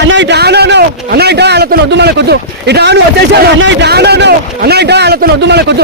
అన్న ఇటు అన్న ఇటు వాళ్ళతో వద్దు మళ్ళీ కొద్దు ఇటు వచ్చేసాడు అన్న ఇటు అన్న ఇటు వాళ్ళతో వద్దు మళ్ళీ కొద్దు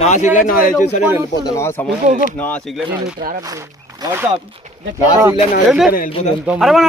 నా సిగరెట్ నా చూసానే వెళ్ళిపోతా నా సంబంధం నా సిగరెట్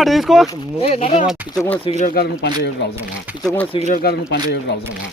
తీసుకో పిచ్చకుండా సిగరెట్ కాదు పంచ చేయడం అవసరమా పిచ్చకుండా సిగరెట్ కాదు పంచ చేయడం అవసరమా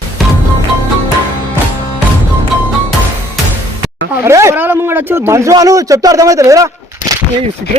చెప్తా అర్థమైతే లేరా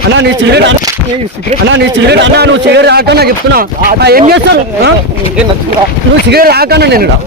అన్నా నీ సిగరెట్ అన్నా నీ సిగరెట్ అన్నా నువ్వు సిగరెట్ రాక నాకు చెప్తున్నా ఏం చేస్తాను నువ్వు సిగరెట్ రాకన్నా నేను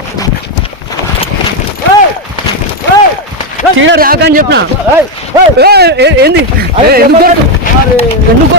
సిగరెట్ రాక అని చెప్పిన ఏంది ఎందుకు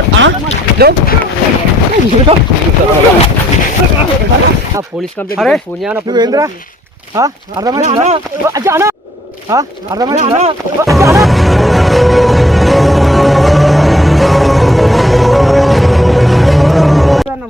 పోలీస్ కంప్లైంట్ ఫోన్ నువ్వేంద్రా అర్థమైందా అర్థమైందా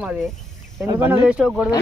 మాది ఎందుకన్నా వేస్ట్ గొడవ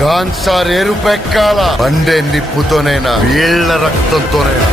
కాన్సార్ ఎరుపెక్కాల బండే నిప్పుతోనైనా వీళ్ళ రక్తంతోనైనా.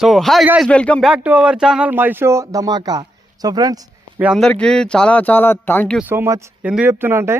So hi guys, welcome back to our channel my show Dhamaka. So friends, మీ అందరికీ చాలా చాలా థ్యాంక్ యూ సో మచ్. ఎందుకు చెప్తున్నా అంటే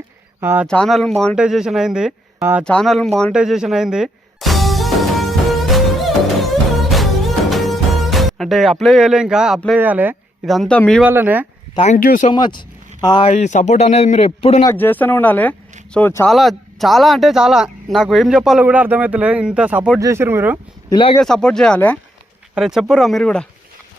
ఛానల్ మానిటైజేషన్ అయింది. అంటే అప్లై చేయలే, ఇంకా అప్లై చేయాలి. ఇదంతా మీ వల్లనే. Thank you so much. ఈ సపోర్ట్ అనేది మీరు ఎప్పుడు నాకు చేస్తూనే ఉండాలి. సో చాలా చాలా అంటే చాలా, నాకు ఏం చెప్పాలో కూడా అర్థమవుతలేదు. ఇంత సపోర్ట్ చేసిరు మీరు, ఇలాగే సపోర్ట్ చేయాలి. అరే చెప్పురా మీరు కూడా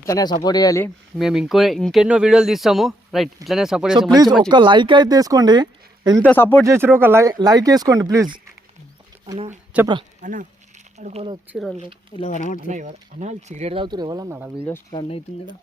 ఇట్లనే సపోర్ట్ చేయాలి. మేము ఇంకెన్నో వీడియోలు తీస్తాము. రైట్, ఇట్లనే సపోర్ట్ చేస్తాము. ప్లీజ్ ఒక లైక్ అయితే వేసుకోండి. ఇంత సపోర్ట్ చేసిరు, ఒక లైక్ వేసుకోండి ప్లీజ్. అన్న చెప్పరా అన్న, అడుకోవాలి వచ్చి వాళ్ళు ఇలా కనబడుతున్నాయి. అన్న సిగరెట్ తాగుతారు ఎవరన్నాడా? వీడియోస్ రన్ అవుతుంది కదా.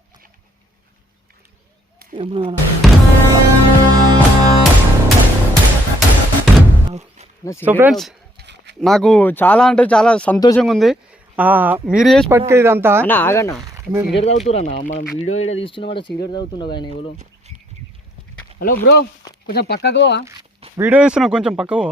సో ఫ్రెండ్స్, నాకు చాలా అంటే చాలా సంతోషంగా ఉంది. మీరు చేసి పట్టుక ఇదంతా. ఆగన్నా, సిగరెట్ తాగుతున్నా మనం వీడియో ఇక్కడ తీస్తున్నా, సిగరెట్ తాగుతున్నావు ఆయన ఎవరు? హలో బ్రో, కొంచెం పక్కకు వీడియో ఇస్తున్నాం, కొంచెం పక్కకు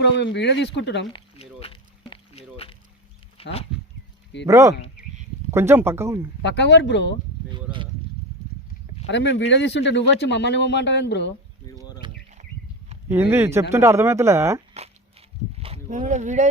బ్రో. మేము వీడియో తీసుకుంటున్నాం బ్రో, కొంచెం పక్కకు బ్రో. అరే మేము వీడియో తీస్తుంటే నువ్వు వచ్చి మమ్మల్ని అంటావు బ్రో. ఏంది చెప్తుంటే అర్థమవుతలే? వీడియో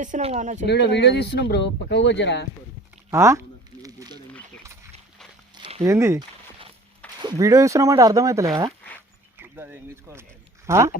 తీస్తున్నాం బ్రో, పక్కకు వచ్చారా? ఏంది వీడియో ఇస్తున్నామంటే అర్థమవుతలే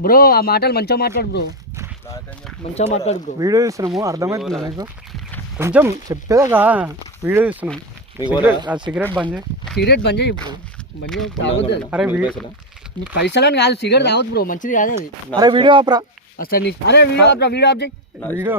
బ్రో? ఆ మాటలు మంచిగా మాట్లాడు బ్రో, మంచిగా మాట్లాడు బ్రో. వీడియో ఇస్తున్నాము, అర్థమవుతుందా నీకు? కొంచెం చెప్పేదాకా వీడియో ఇస్తున్నాం. సిగరెట్ బంద్ చేయి, సిగరెట్ బంద్ చేయి బ్రో, బంద్ చేయి. తాగొద్దు. అరే పైసలని కాదు, సిగరెట్ తాగొద్దు బ్రో, మంచిది కాదు అది. అరే వీడియో ఆపరా. అరే వీడియో ఆపరా, వీడియో ఆప్ చేయి. వీడియో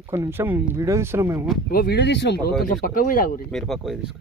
ఒక నిమిషం వీడియో తీస్తున్నాం మేము. వీడియో తీస్తున్నాం బ్రో, కొంచెం పక్కకు పోయి తాగు. మీరు పక్క పోయి తీసుకో.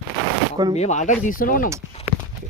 మేము ఆల్రెడీ తీస్తూనే ఉన్నాం.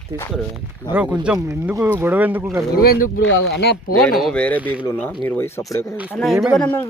తీసుకోరు బ్రో, కొంచెం ఎందుకు గొడవ ఎందుకు గొడవ ఎందుకు బ్రో? అన్న పోను, వేరే బీబులు ఉన్నా, మీరు పోయి సపరేట్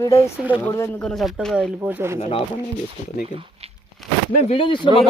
వీడియో ఇస్తుంటే గొడవ ఎందుకు? సపరేట్గా వెళ్ళిపోవచ్చు. నా పని నేను చేసుకుంటా, నీకే. మేము వీడియో తీస్తున్నాం,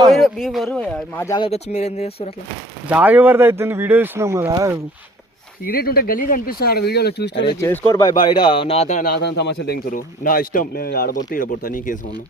మా జాగ్రత్త వచ్చి మీరు ఏం చేస్తారు? అట్లా జాగ ఎవరిది అవుతుంది? వీడియో ఇస్తున్నాం కదా. సిగరెట్ ఉంటే గలీజ్ అనిపిస్తున్నాడు వీడియోలో చూస్తే. చేసుకోరు బాయ్ బయట నా సమస్యలు దిగుతారు. నా ఇష్టం, నేను ఆడబడుతా ఈడబడతా, నీకేసం ఉన్నా.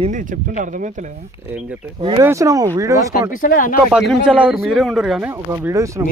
ఏంది చెప్తుంటే అర్థమైతలే? ఏం చెప్పే వీడియో ఇస్తున్నాము, వీడియో ఒక 10 నిమిషాలు మీరే ఉండరు కానీ ఒక వీడియో ఇస్తున్నాము.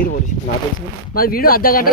వీడియో అర్ధగంట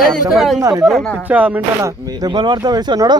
మెంటలా దెబ్బలు పడతా వేసి అన్నాడు.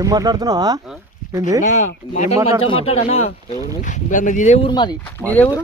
ఏం మాట్లాడుతున్నావా? ఏంది ఇదే ఊరు మాది, ఇదే ఊరు.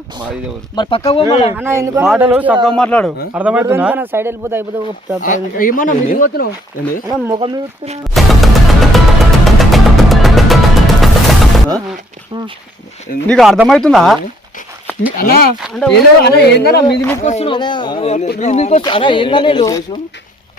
మరి పక్క మాటలు తక్కువ మాట్లాడు, అర్థమవుతుందా? సైడ్ వెళ్ళిపోతే అయిపోతే ఏమన్నా మీరు పోతున్నావు, ముఖం మీద నీకు అర్థమవుతుందా?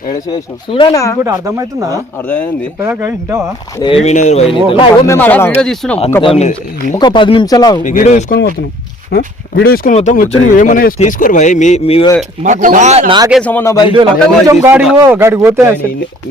ఏడేసి వేసినావు చూడనా ఇంకోటి అర్థమవుతుందా అర్థమైంది చెప్పాక వింటావా ఏమీ లేదు భయ్ నీతో. మేము అలా వీడియో తీస్తున్నాం ఒక 10 నిమిషాలు ఆగు. వీడియో తీసుకొని పోతున్నాం వీడియో తీసుకొని పోతాం వచ్చి నువ్వు ఏమైనా చేసుకో. తీసుకోరు భయ్ మీ నాకే సంబంధం భయ్ కొంచెం గాడికి పోతే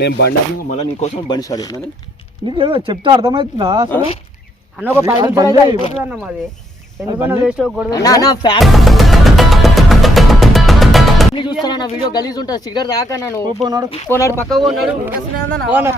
నేను బండి ఆపినా, మళ్ళీ నీకోసం బండి స్టార్ట్ చేసినా నీకు చెప్తే అర్థమవుతుందా అసలు అన్న ఒక 10 నిమిషాలు అయిపోతుంది అన్న మాది ఎందుకన్నా వేస్ట్ గొడవ నా ఫ్యాన్ చూస్తానా వీడియో గలీజ్ ఉంటుంది సిగరెట్ దాకా నన్ను పోనాడు పోనాడు పక్కకు ఉన్నాడు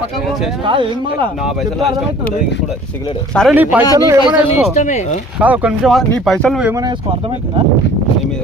పక్కకు ఏం మళ్ళా నా పైసలు సిగరెట్ సరే నీ పైసలు ఏమైనా వేసుకో. ఇష్టమే కాదు ఒక నిమిషం నీ పైసలు నువ్వు ఏమైనా వేసుకో అర్థమవుతుందా నీ మీద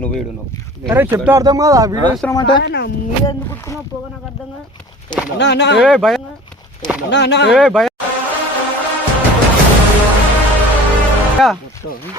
నువ్వు వీడు నువ్వు సరే చెప్తే అర్థం కాదా వీడియో ఇస్తున్నామంటే మీద ఎందుకు కుట్టుకున్నావు పోగా నాకు అర్థం కాదు నా నా ఏ భయ నా నా ఏ భయ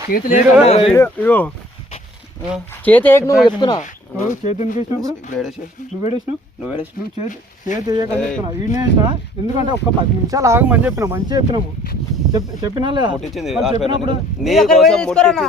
చేతులు ఇగో చేతి ఏక నువ్వు చెప్తున్నా చేతి ఎందుకు వేసినప్పుడు ఇప్పుడు ఏడేసి నువ్వు వేడేసినావు నువ్వు ఏడేసి నువ్వు చేతి వేయకని చెప్తున్నా ఈయన వేసినా ఎందుకంటే ఒక 10 నిమిషాలు ఆగమని చెప్పినా మంచి చెప్పినాము చెప్పినా లేదా ముట్టించింది వాళ్ళు చెప్పినప్పుడు నీ కోసం ముట్టించింది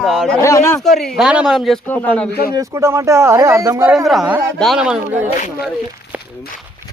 దానా మనం చేసుకున్నాం 10 నిమిషాలు చేసుకుంటామంటే అరే అర్థం కాలేదురా దానా మనం వీడియో చేసుకున్నాం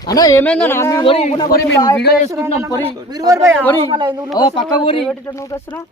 అన్న ఏమైందన్నా మీరు మేము వీడియో చేసుకుంటున్నాం పొరి ఓ పక్క ఊరి నువ్వు వస్తున్నావు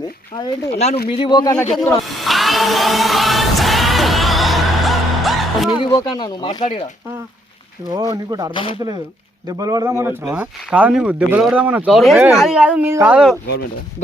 ఏంది అన్నా నువ్వు మీది పోకన్నా చెప్తున్నా మీది పోకన్నా నువ్వు మాట్లాడిరా ఇగో నీకు ఒకటి అర్థమైతలేదు దెబ్బలు పడదామని వచ్చినా కాదు నీకు దెబ్బలు పడదామని వచ్చావు నాది కాదు మీది కాదు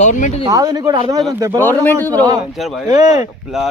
గవర్నమెంట్ కాదు నీకు ఒకటి అర్థమవుతుంది దెబ్బలు గవర్నమెంట్ పెంచారు భయ్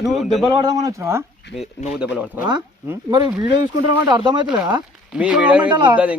నువ్వు దెబ్బలు పడదామని వచ్చినా నువ్వు దెబ్బలు పడతావా మరి వీడియో తీసుకుంటున్నావు అంటే అర్థమైతలేదా మీ వీడియో గుద్దది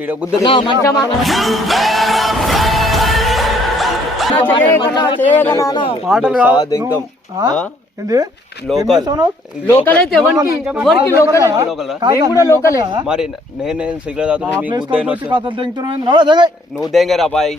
వీడియో గుద్దది మంచిగా మాటలు కాదు ఏంది లోకల్ అయితే ఎవరికి లోకల్ మేము కూడా లోకలే మరి నేను సిగరెట్ తాగుతున్నా మీకు గుద్ద కథలు తెంగుతున్నావు నువ్వు దేంగరా బాయ్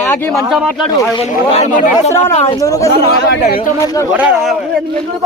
నాకి మంచిగా మాట్లాడు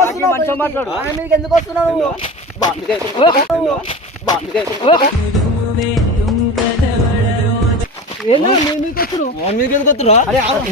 మంచిగా మాట్లాడు ఎందుకు వస్తున్నావు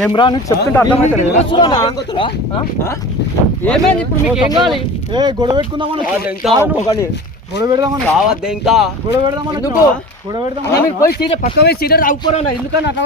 ఏం రా నీకు చెప్తుంటే అర్థమైతలేదు ఏమైంది ఇప్పుడు మీకు ఏం కావాలి ఏ గొడవ పెట్టుకుందామని గొడవ పెడదామని గొడవ పెడదామని గొడవ పెడదామని మీరు పోయి సీరియల్ పక్క పోయి సీరియల్ తాగుకోరా ఎందుకని అట్లా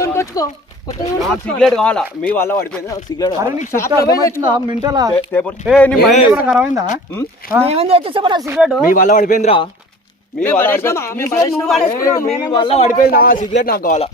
కొనుక్కొచ్చుకో సిగరెట్ కావాలా మీ వల్ల పడిపోయింది నాకు సిగరెట్ అరే నీకు చెప్తే అర్థమవుతుందా మెంటలా ఏ నీ మైండ్ ఏమైనా ఖరాబ్ అయిందా మేమేంది వచ్చేసా సిగరెట్ మీ వల్ల పడిపోయిందిరా మీ వల్ల పడిపోయింది ఆ సిగరెట్ నాకు కావాలా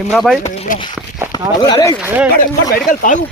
ఏమ్రా బాయ్ బయటకు తాగు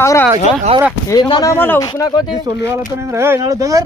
ఆవురా ఆవురా ఏందన్నా మళ్ళీ ఉక్కునా కొద్ది సొల్లు వాళ్ళతో నాడు దగ్గర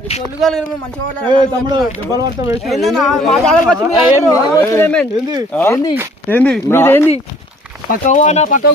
ఏ తమ్ముడు దెబ్బలు పడతా వేసి ఏంది ఏంది ఏంది మీదేంది పక్క అన్న పక్క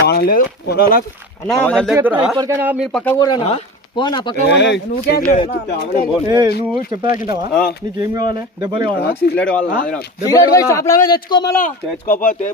పానం లేదు కొనాలా అన్నా మంచిగా చెప్తున్నా, ఇప్పటికైనా మీరు పక్క కూడా పోనా పక్క నువ్వుకే ఏ నువ్వు చెప్పాకింటావా నీకేం కావాలి దెబ్బలు కావాలా సిగరెట్ సిగరెట్ పోయి షాప్లో తెచ్చుకో మళ్ళా తెచ్చుకోపోతే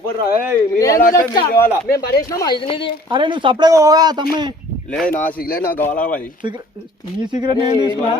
మేము పడేసినామా ఇది నీది అరే నువ్వు సపరేట్ పోగా తమ్మి లేదు నా సిగరెట్ నాకు కావాలా మరి ఈ సిగరెట్ నేను తీసుకున్నా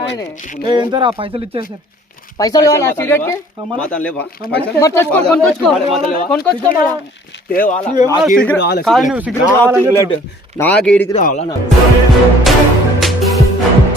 ఏ ఎంతరా పైసలు ఇచ్చేసారు పైసలు కావాలా సిగరెట్ కి మాత్రం లేవా కొనుక్కొచ్చుకో మళ్ళా సిగరెట్ నాకు ఏడికి రావాలా నాకు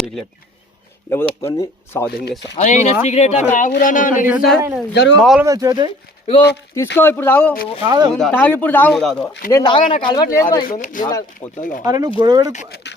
సిగరెట్ లేకపోతే ఒక్కరిని సాధంగేస్తా అరే ఈయన సిగరెట్ తాగురానా నేను ఇస్తా జరుగు మామూలు మీద చేతి ఇగో తీసుకో ఇప్పుడు తాగు తాగు ఇప్పుడు తాగు నేను తాగా నాకు అలవాటు లేదు భయ్. కొత్తగా అరే నువ్వు గొడవ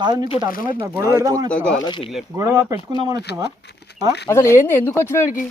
కాదు నీకు ఒకటి అర్థమవుతుందా గొడవ పెడదామని వచ్చినావా? కావాలా సిగరెట్ గొడవ పెట్టుకుందామని వచ్చినావా అసలు ఏంది ఎందుకు వచ్చిన వీడికి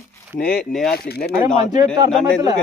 నే ఆ సిగరెట్ అరే మంచిగా చెప్తే అర్థమవుతుందా?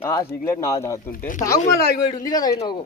నా సిగరెట్ నా తాగుతుంటే తాగు మళ్ళీ ఇగో ఉంది కదా నాకు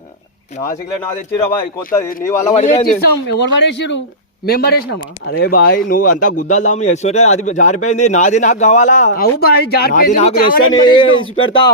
నా సిగరెట్ నా తెచ్చిరా బాయ్ కొత్తది నీ వల్ల పడిపోయింది ఎవరు పడేసిరు మేము పడేసినామా అరే బాయ్ నువ్వు అంతా గుద్దాము వేస్తుంటే అది జారిపోయింది నాది నాకు కావాలా అవు బాయ్ నాది జారిపోయింది నాకు నువ్వు తెస్తే కావాలని పడేసినావు. ఇచ్చి పెడతా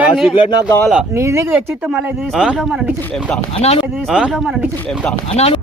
నా సిగరెట్ నాకు కావాలా నీ దగ్గర తెచ్చిస్తే మళ్ళీ ఇది తీసుకుంటావు మన నుంచి ఎంత అన్నాను తీసుకుంటావు మన నుంచి ఎంత అన్నాను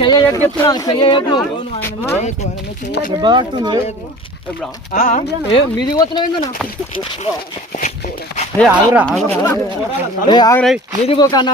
చెయ్యకు చెప్తున్నా చెయ్యకు దెబ్బ తాకుతుంది మీది పోతున్నావు ఏందన్నా ఏ ఆగురా ఆగురా ఏ ఆగురా మీది పోక అన్న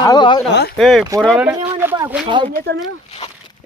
ఏ పోరాడని ఏం చేస్తారు మీరు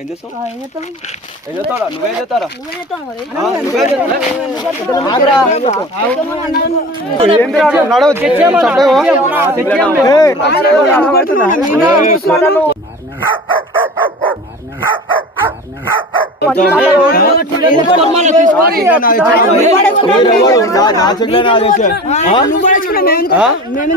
ఏం చేస్తావు ఏం చేస్తారు ఏం చేస్తారా నువ్వేం చేస్తారా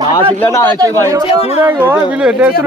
నా సిగ్గులో నా తెచ్చి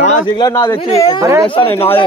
నా సిగ్గులో నా తెచ్చి నాదే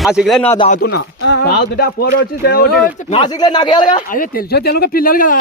నా సిగ్గులే నా దాగుతున్నా తాగుతుంటే ఆ పోరు వచ్చి నా సిగ్గులే నాకు వేయాలిగా అదే తెలిసో తెలుగు పిల్లలు కదా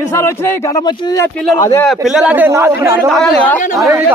మిసాలు వచ్చినాయి గణం వచ్చింది పిల్లలు అదే పిల్లలు అంటే నా సిగ్గులే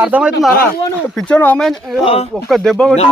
అర్థమవుతుందా పిచ్చోను అమ్మాయి ఒక్క దెబ్బ కొట్టి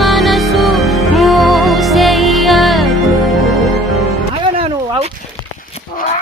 మనసు మూసేయదు.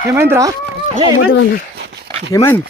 ఏమైందిరా ఏమైంది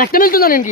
రక్తం వెళ్తుందా నేను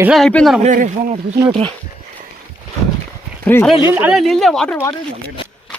ఎర్ర అయిపోయిందా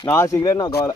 నా సిగ్గులే నాకు కావాలి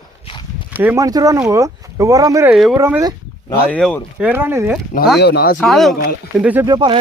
ఏం మనిషిరా నువ్వు ఎవరా మీరు ఏ ఊరా మీది నా ఏ ఊరు ఏర్రా నీది నా సిగ్గులే నాకు కావాలి ఎంతసేపు చెప్పాలి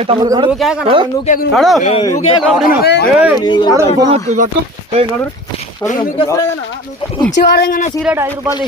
ఇచ్చి వాడంగా సిగరెట్ 5 రూపాయలు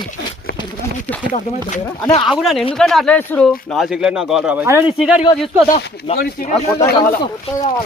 అన్న ఆగుడా ఎందుకంటే అట్లా చేస్తారు నా సిగ్గులే నాకు కావాలి రా అన్న నీ సిగరెట్ తీసుకోదా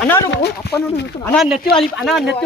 అన్నా నువ్వు అన్నా నెత్తి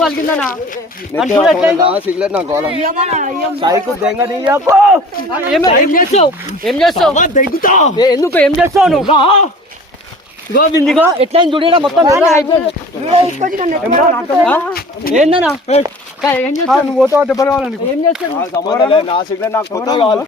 వాళ్ళకిందన్నా నా సిగ్గులే నాకు కావాలి సైకు దెంగ నీయకు ఏం చేస్తావు ఎందుకు ఏం చేస్తావు నువ్వు ఇగో ఇదిగో ఎట్లా చూడరా మొత్తం ఏందన్నా ఏం చేస్తావు నువ్వు పోతావా దెబ్బలు కావాలని ఏం చేస్తావు నా సంబంధం లేదు నా సిగ్గులే నాకు కొత్త కావాలి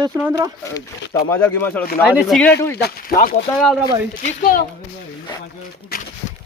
చేస్తున్నావు సమాజం గిమాసాలు సిగరెట్ నాకు కొత్త కావాలరా మరి తీసుకో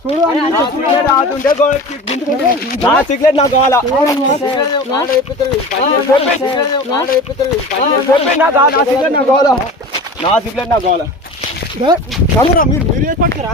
చూడు నా సిగ్గులే నాకు కావాలా నా సిగ్గులే నాకు కావాలా మీరు చేసి పట్టుకురా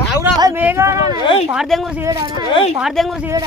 పాడదెంగురు సిగరెట్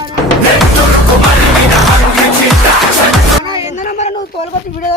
ఏందన్నా మరి నువ్వు తోలుకొచ్చి వీడియో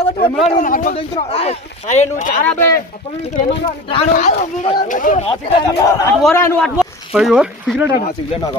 అయ్యో సిగరెట్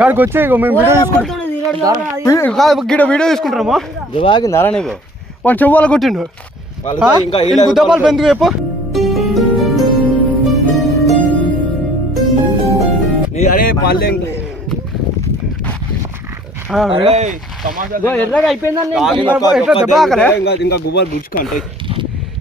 కాడికి వచ్చే మేము వీడియో తీసుకుంటాం వీడియో తీసుకుంటాము వాడు చెవ్వాలి కొట్టిండు ఇంకా గుద్దపాలు ఎందుకు చెప్పు అరే పల్లె ఎర్రగా అయిపోయిందండి ఇంకా గుబ్బలు బుచ్చుకు అంటాయి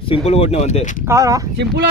సింపుల్ కొట్టినాం అంతే కారా సింపుల్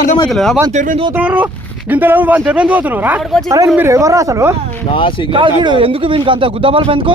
అర్థమవుతుంది వాళ్ళు తెరిపింది పోతున్నారు గింతలో వాళ్ళు తెరిపింది పోతున్నారు అరే మీరు ఎవరు అసలు నా వీడు ఎందుకు వీనికి అంత గుద్దపాలు ఎందుకు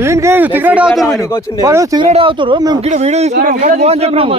వీనికి సిగరెట్ తాగుతారు వాళ్ళు సిగరెట్ తాగుతారు మేము గిడ వీడియో తీసుకుంటాం అని చెప్పినాము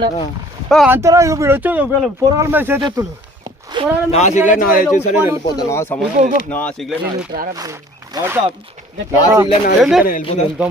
అంతలా వీడు వచ్చి పొరగాల మీద చేతులు నా సిగ్గులే నా చూసానే వెళ్ళిపోతా నా సమస్య నా సిగ్గులే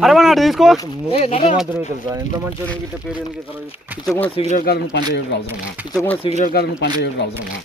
అరే వాడు తీసుకో ఎంత మంచిగా ఇట్లా పేరు ఎందుకు పిచ్చకుండా సిగరెట్ కాదు పంచ చేయడం అవసరమా పిచ్చకుండా సిగరెట్ కాదు పంచ చేయడం అవసరమా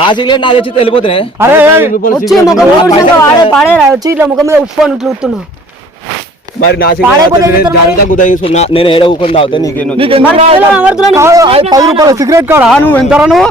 నా సిగ్గులే నా తెచ్చి వెళ్ళిపోతున్నాయి అరే వచ్చి ముఖం పాడేరా వచ్చి ఇట్లా ముఖం మీద ఉప్పు అని ఇట్లా మరి నా సిగ్గులే జాగ్రత్త గుద్ద తీసుకున్నా నేను ఏడవకుండా అవుతా నీకేను 10 రూపాయల సిగరెట్ కాడా నువ్వు ఎంతరా నువ్వు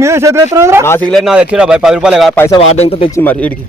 మీద చేతులు ఎత్తున్నా నా సిగ్గులే నా తెచ్చిరా 10 రూపాయలు పైసా వాడడానికి తెచ్చి మరి వీడికి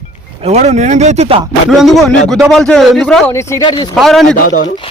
ఎవడు నేను తెచ్చిస్తా నువ్వు ఎందుకు నీ గుద్దబాలు ఎందుకు నీ సిగరెట్ తీసుకో కాదురా నీకు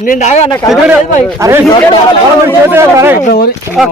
నేను తాగా నాకు అరే వాళ్ళ మీద చేతి వేయకు, అరే.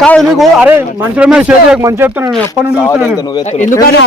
కాదు నీకు అరే మనుషుల మీద చేతి వేయకు, మంచి చెప్తున్నాను నేను ఎప్పటి నుండి చూస్తున్నాను నువ్వు ఎత్తు. ఎందుకన్నా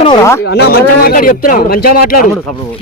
అన్న మంచిగా మాట్లాడు చెప్తున్నా మంచిగా మాట్లాడు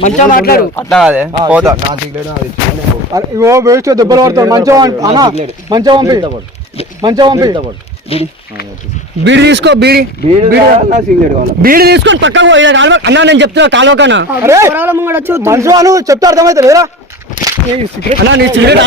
మంచిగా మాట్లాడు అట్లా కాదే పోతా నా సిగరెట్ నాది. అరే, ఇగో వేస్ట్ దెబ్బలు పడతావు మంచిగా అన్న మంచిగా పంపి మంచిగా పంపి బీడి తీసుకో బీడి నా సిగరెట్ కావాలి. బీడి తీసుకొని పక్కకు పోయి అన్నా నేను చెప్తున్నా కాలువకన్నా అరే మంచిగా నువ్వు చెప్తే అర్థమైతే లేరా అన్నా నీ సిగరెట్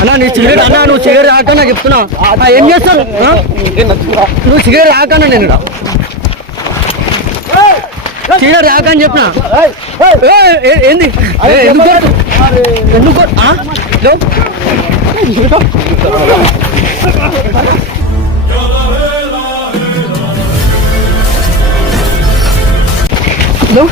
అన్నా నీ సిగరెట్ అన్నా నువ్వు సిగరెట్ ఆకన్నా చెప్తున్నా ఏం చేస్తాను నువ్వు సిగరెట్ ఆకన్నా నేను సిగరెట్ ఆకని చెప్పిన ఏంది ఎందుకు ఎందుకు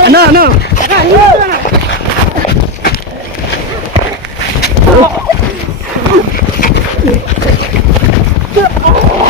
అన్నా అన్నా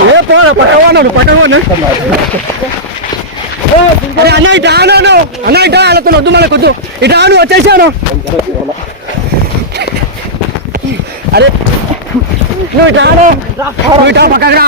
ఏ పోరా పట్టవాడు అరే అన్న ఇటు ఆను అన్న ఇటు వాళ్ళతో వద్దు మళ్ళీ కొద్దు ఇటు ఆను వచ్చేసాను అరే నువ్వు ఇటు ఆను నువ్వు ఇటు పక్కకు రా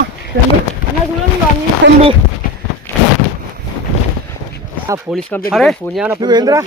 పోలీస్ అరే కంప్లైంట్ ఫోన్ నువ్వు ఏంద్రా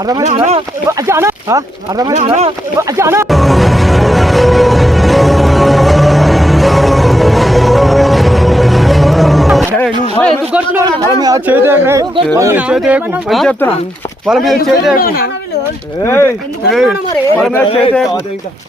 అర్థమైందా అర్థమైందా వాళ్ళ మీద చేతి మంచి చెప్తున్నా వాళ్ళ మీద చేతి వాళ్ళ మీద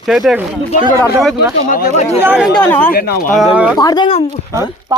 చేతి ఇంకోటి అర్థమవుతుందా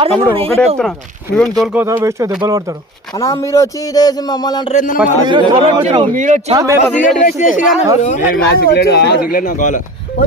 తమ్ముడు ఒకటే చెప్తున్నా నువ్వు తోలుకోతావు వేస్తే దెబ్బలు పడతాడు అన్నా మీరు వచ్చి ఇదేసి మమ్మల్ని అంటారు ఏందన్నా?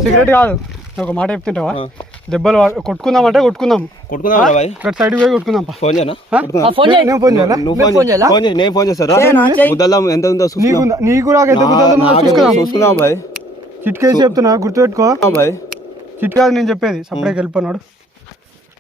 సిగరెట్ కాదు ఒక మాట చెప్తుంటావా దెబ్బలు కొట్టుకుందామంటే కొట్టుకుందాం ఇక్కడ సైడ్ పోయి కొట్టుకుందాం ఫోన్ చేయనా నేను ఫోన్ చేయాలా నువ్వు ఫోన్ చేయి నేను ఫోన్ చేస్తారా ముద్దల్దాం ఎంత ఉందో నీకు నాకు ఎంత చూసుకుందాం చూసుకున్నావు బాయ్ చిట్కేసి చెప్తున్నా గుర్తుపెట్టుకో బాయ్ చిట్ కాదు నేను చెప్పేది సపరేట్గా వెళ్ళిపోన్నాడు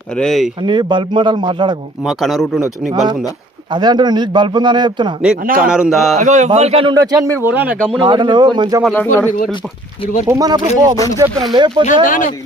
అరే అన్ని బల్బ్ మాటలు మాట్లాడకు మా కనర్ రూట్ ఉండొచ్చు నీకు బల్బ్ ఉందా అదే అంటున్నా నీకు బల్బ్ ఉందనే చెప్తున్నా నీకు కనర్ ఉందా ఎవరికైనా ఉండొచ్చు అని మీరు పోరానా గమ్మున మాటలు మంచిగా మాట్లాడుతున్నాడు పొమ్మన్నప్పుడు పో మంచి చెప్తున్నా లేకపోతే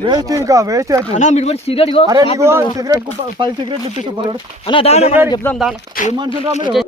వేస్ట్ ఇంకా వేస్ట్ అవుతుంది అన్నా మీరు సిగరెట్ ఇగో అరే నీకు సిగరెట్ 10 సిగరెట్లు ఇప్పిస్తున్నాడు అన్నా దాని మనం చెప్తాం దాని ఏం మనుషులు రా మీరు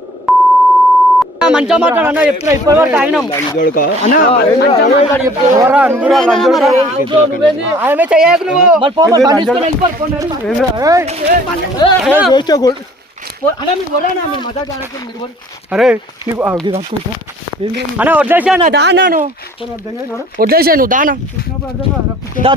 మంచిగా మాట్లాడు అన్న చెప్తున్నా ఇప్పటి వరకు అయినాం అన్నా మంచిగా మాట్లాడు చెప్తున్నా ఎవరా నువ్వు రా లంజోడుగా. ఆమె చెయ్యకు నువ్వు మరి పో మరి బండి తీసుకొని వెళ్ళిపో ఏంద్రా? ఏయ్, వేస్ట్ అన్నా మీరు పోరానా మీరు మజాక్ ఆడకండి మీరు పోరు. అరే నీకు ఇది హక్కుంటా ఏంద్రా అన్నా వదిలేసాను దాన్నాను వదిలేసాను నువ్వు దానా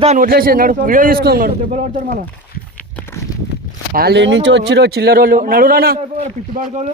దాను వదిలేసాను వీడియో తీసుకున్నాడు దెబ్బలు పడతాడు మళ్ళా వాళ్ళు ఎన్ని నుంచి వచ్చిరో చిల్లరోళ్ళు నడురానా పిచ్చి పాడుకోవాలి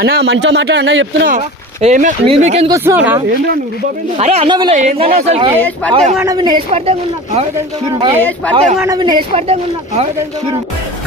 అన్న మంచిగా మాట్లాడు అన్న చెప్తున్నా ఏమే మీకు ఎందుకు వస్తున్నావునా ఏంద్రా నువ్వు రూపాయి ఏంద్రా? అరే అన్న వీళ్ళ ఏందన్నా అసలుకి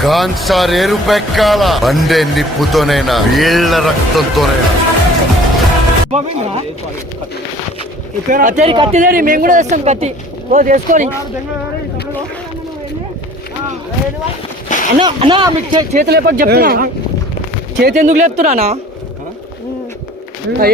ఖాన్ సార్ ఎరుపెక్కాల బండే నిప్పుతోనైనా వీళ్ళ రక్తంతోనైనా కత్తేరి కత్తిదేరి మేము కూడా తెస్తాం కత్తి ఓ చేసుకొని అన్న అన్న మీకు చేతులు ఎప్పుడు చెప్తున్నా చేతి ఎందుకు లేపుతున్నానా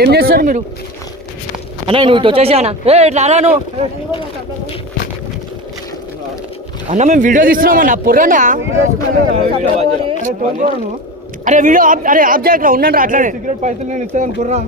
ఏం చేస్తారు మీరు అన్న నువ్వు ఇటు వచ్చేసి అన్న ఇట్లా రాను అన్న మేము వీడియో తీస్తున్నాం అన్న పుర్రనా అరే వీడియో అరే ఆప్ చేయక ఉండండి అట్లానే సిగరెట్ పైసలు నేను ఇస్తాను అనుకుర్రా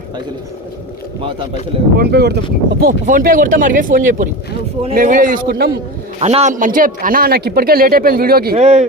పైసలు ఫోన్ పే కొడతా ఫోన్ పే కొడతాం అడిగి ఫోన్ చెప్పు మేము వీడియో తీసుకుంటున్నాం అన్న మంచిగా అన్న నాకు ఇప్పటికే లేట్ అయిపోయింది వీడియోకి ఏయ్,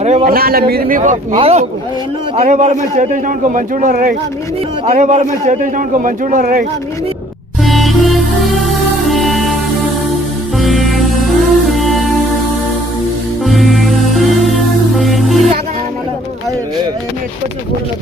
అరే అన్న అలా మీరు మీకు అరే వాళ్ళ మీద చేతేసినాం అనుకో మంచి ఉండరు రే అరే వాళ్ళ మీద చేతేసినాం అనుకో మంచి ఉండరు రే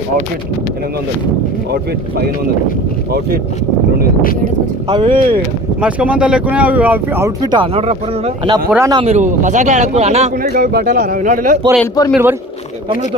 అవుట్ఫిట్ 800 అవుట్ఫిట్ 1500 అవుట్ఫిట్ 2000 అవి మస్కమంతా లెక్కునే అవి అవుట్ఫిట్ అన్నాడు రా అన్న పురాణా మీరు మజాగా ఆడకు అన్న బట్టలు నాడులే పోరు వెళ్ళిపోరు మీరు పోరు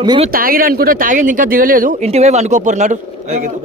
మీరు తాగిరు అనుకుంటే తాగింది ఇంకా దిగలేదు ఇంటి వైపు అనుకోపోరు నాడు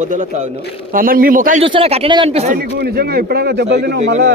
పొద్దుల తాగినావు మరి మీ ముఖాలు చూస్తే నాకు అట్లనే కనిపిస్తుంది నీకు నిజంగా ఎప్పుడైనా దెబ్బలు తిన్నావు మళ్ళా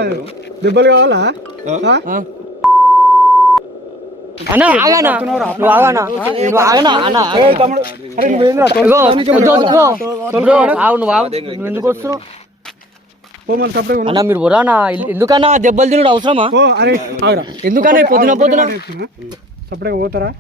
దెబ్బలు కావాలా అన్న ఆగనా నువ్వు ఆగనా నువ్వు ఆగనా అన్న ఏ తమ్ముడు, అరే నువ్వేంద్రా ఇగో, బ్రో, ఆగు నువ్వు ఆగు. నువ్వు ఎందుకు వస్తున్నావు మళ్ళీ సపరేట్ అన్న? మీరు బొరానా ఎందుకన్నా దెబ్బలు తినడు అవసరమా? అరే ఆగరా ఎందుకన్నా ఈ పొద్దున పొద్దున సపరేట్ పోతారా?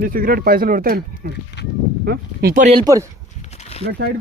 నీ సిగరెట్ పైసలు కొడితే ఇప్పుడు వెళ్ళిపోరు. సైడ్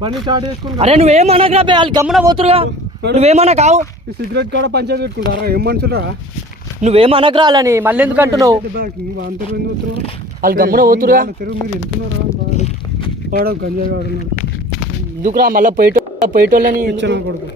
బండి స్టార్ట్ చేసుకుని అరే నువ్వేమనకరా బే, వాళ్ళు గమ్మున పోతురుగా. నువ్వేమన్నా కావు, ఈ సిగరెట్ కూడా పంచాయతీ పెట్టుకుంటారా? ఏం మనుషులరా? నువ్వేమనకరా వాళ్ళని, మళ్ళీ ఎందుకు అంటున్నావు? అంతరు ఎందుకు వస్తున్నారు? వాళ్ళు గమ్మున పోతురుగా. తెరువు మీరు వెళ్తున్నారా? వాడు గంజాయి వాడున్నాడు ఎందుకురా మళ్ళీ పోయేటోళ్ళని కొడుకు.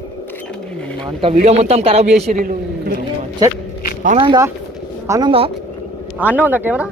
అంత వీడియో మొత్తం ఖరాబ్ చేసి వీళ్ళు. ఆనందా ఆనందా అన్న ఉందా కెమెరా?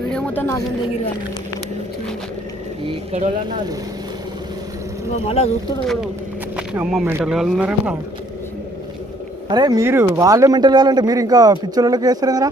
వీడియో మొత్తం నాశనం దగ్గర ఇక్కడ వాళ్ళు అన్నారు మళ్ళీ చూస్తున్నాడు. అమ్మ మెంటల్ గా ఉన్నారేం రా? అరే మీరు వాళ్ళే మెంటల్ కావాలంటే మీరు ఇంకా పిచ్చోళ్ళకి వేస్తారేంద్రా?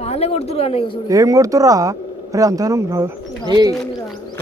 వాళ్ళే కొడుతున్నారు చూడు. ఏం కొడుతుర్రా? అరే అంతనం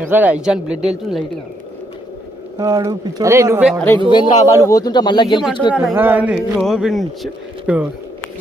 ఎర్రగా ఇచ్చాను బ్లడ్ వెళ్తుంది లైట్ గా. వాడు అరే నువ్వేంద్రా వాళ్ళు పోతుంటే మళ్ళీ గెలిపించుకోవచ్చు.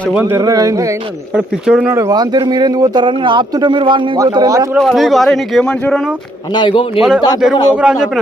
శివన్ తెర్రగా అయింది. అక్కడ పిచ్చోడు ఉన్నాడు. వాన్ తెరు మీరు ఎందుకు పోతారని ఆపుతుంటే మీరు వాని మీద పోతారు. నీకు అరే నీకేమనిచురాను అన్న ఇగో నేను తెరుగు పోకురా అని చెప్పిన.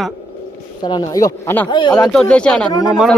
సరే అన్న ఇగో అన్న అదంతా వదిలేసి అన్న మనం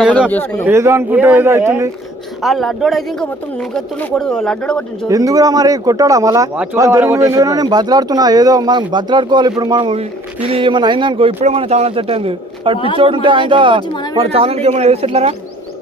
ఏదో అనుకుంటే ఏదో అవుతుంది. ఆ లడ్డోడు అయితే ఇంకా మొత్తం నువ్వుకెత్తులు కొడు లడ్డోడు కొట్టించు. ఎందుకురా మరి కొట్టాడా మళ్ళా? నేను బతలాడుతున్నా. ఏదో మనం బతలాడుకోవాలి. ఇప్పుడు మనం ఇది ఏమైనా అయిందనుకో, ఇప్పుడే మన ఛానల్ సెట్ అయింది. వాడు పిచ్చోడు ఉంటే ఆయన మన ఛానల్కి ఏమైనా వేసేట్లరా?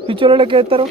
పిచ్చోళ్ళకి వేస్తారు.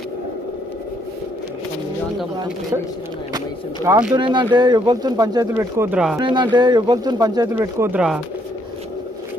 దాంతో ఏంటంటే ఎవరితో పంచాయతీలు పెట్టుకోవద్దురా.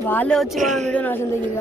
వాళ్ళే వచ్చి మన వీడియో నాశనం దగ్గర.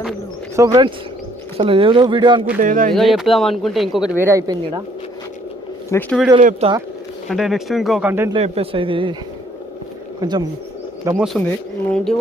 సో ఫ్రెండ్స్, అసలు ఏదో వీడియో అనుకుంటే ఏదో ఏదో చెప్దాం అనుకుంటే ఇంకొకటి వేరే అయిపోయింది ఇక్కడ. నెక్స్ట్ వీడియోలో చెప్తా. అంటే నెక్స్ట్ ఇంకో కంటెంట్లో చెప్పేస్తా. ఇది కొంచెం దమ్మొస్తుంది.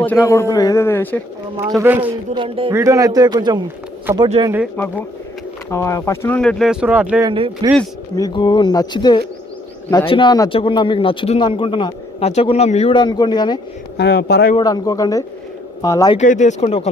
ఇచ్చిన కొడుకులు ఏదేదో చేసి. సో ఫ్రెండ్స్, వీడియోని అయితే కొంచెం సపోర్ట్ చేయండి మాకు. ఫస్ట్ నుండి ఎట్లా చేస్తారో అట్లా చేయండి ప్లీజ్. మీకు నచ్చితే నచ్చినా నచ్చకుండా మీకు నచ్చుతుంది అనుకుంటున్నా. నచ్చకుండా మీ కూడా అనుకోండి, కానీ పరాయి కూడా అనుకోకండి. లైక్ అయితే వేసుకోండి. ఒక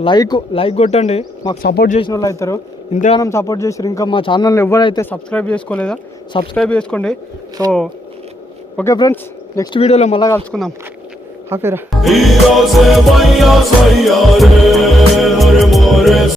లైక్ కొట్టండి. మాకు సపోర్ట్ చేసిన వాళ్ళు అవుతారు. ఇంతగానం సపోర్ట్ చేసారు. ఇంకా మా ఛానల్ని ఎవరైతే సబ్స్క్రైబ్ చేసుకోలేదా సబ్స్క్రైబ్ చేసుకోండి. సో ఓకే ఫ్రెండ్స్, నెక్స్ట్ వీడియోలో మళ్ళీ కలుసుకుందాం. హ్యాపీరా.